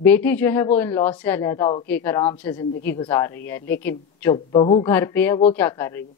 बेटी जो है वो इन लॉ से अलहदा होकर एक आराम से जिंदगी गुजार रही है, लेकिन जो बहू घर पे है वो क्या कर रही है,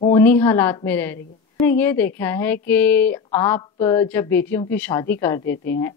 वो उन्हीं हालात में रह रही है। मैंने ये देखा है कि आप जब बेटियों की शादी कर देते हैं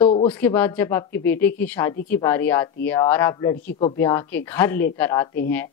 तो उसके बाद जब आपके बेटे की शादी की बारी आती है और आप लड़की को ब्याह के घर लेकर आते हैं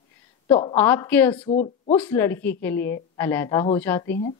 तो आपके असूल उस लड़की के लिए अलहदा हो जाते हैं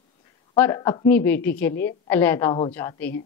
और अपनी बेटी के लिए अलहदा हो जाते हैं।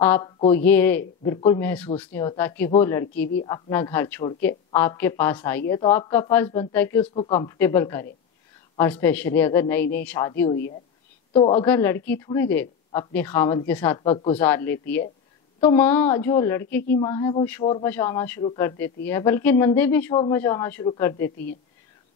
आपको ये बिल्कुल महसूस नहीं होता कि वो लड़की भी अपना घर छोड़ के आपके पास आई है, तो आपका फर्ज बनता है कि उसको कंफर्टेबल करें। और स्पेशली अगर नई नई शादी हुई है तो अगर लड़की थोड़ी देर अपने खामद के साथ वक्त गुजार लेती है तो माँ, जो लड़के की माँ है, वो शोर मचाना शुरू कर देती है, बल्कि नंदे भी शोर मचाना शुरू कर देती हैं।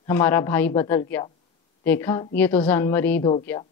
हमारा भाई बदल गया, देखा ये तो जान मरीद हो गया।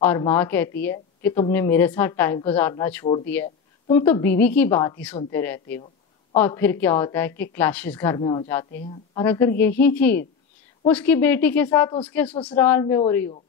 और माँ कहती है कि तुमने मेरे साथ टाइम गुजारना छोड़ दिया है, तुम तो बीवी की बात ही सुनते रहते हो। और फिर क्या होता है कि क्लैशेस घर में हो जाते हैं। और अगर यही चीज उसकी बेटी के साथ उसके ससुराल में हो रही हो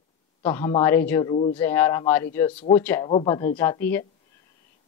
तो हमारे जो रूल्स हैं और हमारी जो सोच है वो बदल जाती है।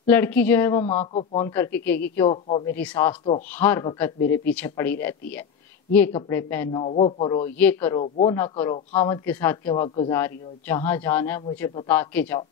लड़की जो है वो माँ को फोन करके कहेगी कि ओहो, मेरी सास तो हर वक्त मेरे पीछे पड़ी रहती है, ये कपड़े पहनो, वो करो, ये करो, वो ना करो, खामद के साथ के वक्त गुजारी हो, जहाँ जाना है मुझे बता के जाओ।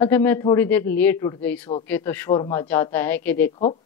अगर मैं थोड़ी देर लेट उठ गई सो के तो शोर मच जाता है कि देखो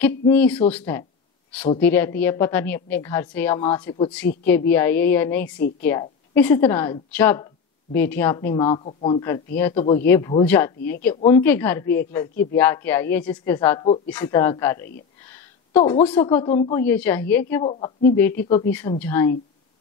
कितनी सुस्त है, सोती रहती है, पता नहीं अपने घर से या माँ से कुछ सीख के भी आई है या नहीं सीख के आए। इसी तरह जब बेटियां अपनी माँ को फोन करती हैं तो वो ये भूल जाती हैं कि उनके घर भी एक लड़की ब्याह के आई है जिसके साथ वो इसी तरह कर रही है। तो उस वक्त उनको ये चाहिए कि वो अपनी बेटी को भी समझाएं,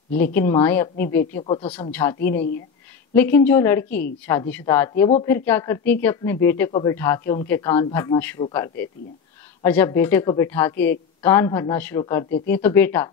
लेकिन माएँ अपनी बेटियों को तो समझाती नहीं है। लेकिन जो लड़की शादीशुदा आती है वो फिर क्या करती है कि अपने बेटे को बिठा के उनके कान भरना शुरू कर देती है। और जब बेटे को बिठा के कान भरना शुरू कर देती है तो बेटा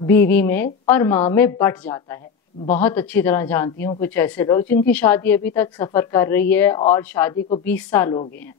बीवी में और माँ में बट जाता है। बहुत अच्छी तरह जानती हूँ कुछ ऐसे लोग जिनकी शादी अभी तक सफर कर रही है और शादी को 20 साल हो गए हैं।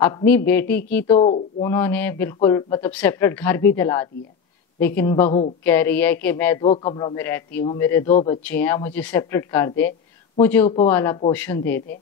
अपनी बेटी की तो उन्होंने बिल्कुल मतलब सेपरेट घर भी दिला दिया है, लेकिन बहू कह रही है कि मैं 2 कमरों में रहती हूँ, मेरे 2 बच्चे हैं, मुझे सेपरेट कर दे, मुझे ऊपर वाला पोर्शन दे दे।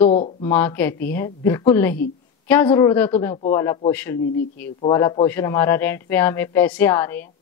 तो माँ कहती है बिल्कुल नहीं, क्या जरूरत है तुम्हें ऊपर वाला पोर्शन लेने की, ऊपर वाला पोर्शन हमारा रेंट पे, हमें पैसे आ रहे हैं,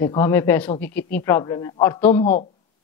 देखो हमें पैसों की कितनी प्रॉब्लम है, और तुम हो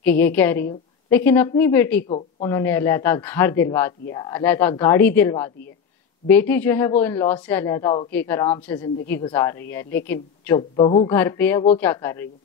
कि ये कह रही हो। लेकिन अपनी बेटी को उन्होंने अलहदा घर दिलवा दिया, अलहदा गाड़ी दिलवा दी है। बेटी जो है वो इन लॉ से अलहदा होकर एक आराम से जिंदगी गुजार रही है, लेकिन जो बहू घर पे है वो क्या कर रही है,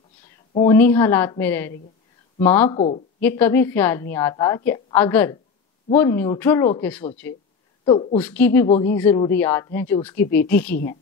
वो उन्हीं हालात में रह रही है। माँ को ये कभी ख्याल नहीं आता कि अगर वो न्यूट्रल होके सोचे तो उसकी भी वही जरूरियात हैं जो उसकी बेटी की हैं,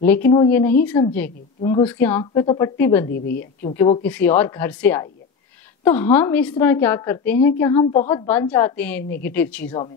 लेकिन वो ये नहीं समझेगी क्योंकि उसकी आंख पे तो पट्टी बंधी हुई है, क्योंकि वो किसी और घर से आई है। तो हम इस तरह क्या करते हैं कि हम बहुत बन जाते हैं नेगेटिव चीजों में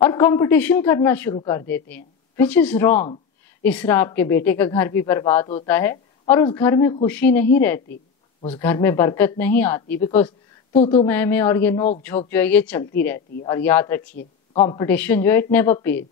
और कंपटीशन करना शुरू कर देते हैं, विच इज रॉन्ग। इस तरह आपके बेटे का घर भी बर्बाद होता है और उस घर में खुशी नहीं रहती, उस घर में बरकत नहीं आती, बिकॉज तू मैं और ये नोक झोंक जो है ये चलती रहती है। और याद रखिए कंपटीशन जो है इट नेवर पेज,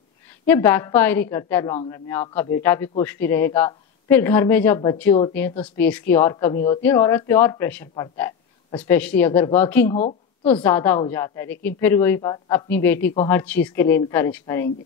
ये बैकफायर ही करता है लॉन्ग रन में। आपका बेटा भी खुश भी रहेगा, फिर घर में जब बच्चे होते हैं तो स्पेस की और कमी होती है और औरत पे और प्रेशर पड़ता है, स्पेशली अगर वर्किंग हो तो ज्यादा हो जाता है। लेकिन फिर वही बात, अपनी बेटी को हर चीज के लिए इनकरेज करेंगे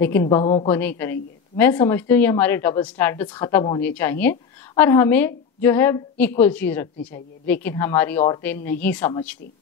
लेकिन बहुओं को नहीं करेंगे। तो मैं समझती हूँ ये हमारे डबल स्टैंडर्ड्स खत्म होने चाहिए और हमें जो है इक्वल चीज रखनी चाहिए, लेकिन हमारी औरतें नहीं समझती।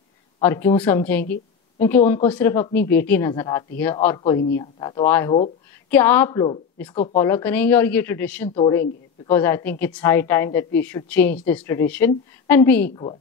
और क्यों समझेंगी, क्योंकि उनको सिर्फ अपनी बेटी नजर आती है और कोई नहीं आता। तो आई होप कि आप लोग इसको फॉलो करेंगे और ये ट्रेडिशन तोड़ेंगे, because I think it's high time that we should change this tradition and be equal.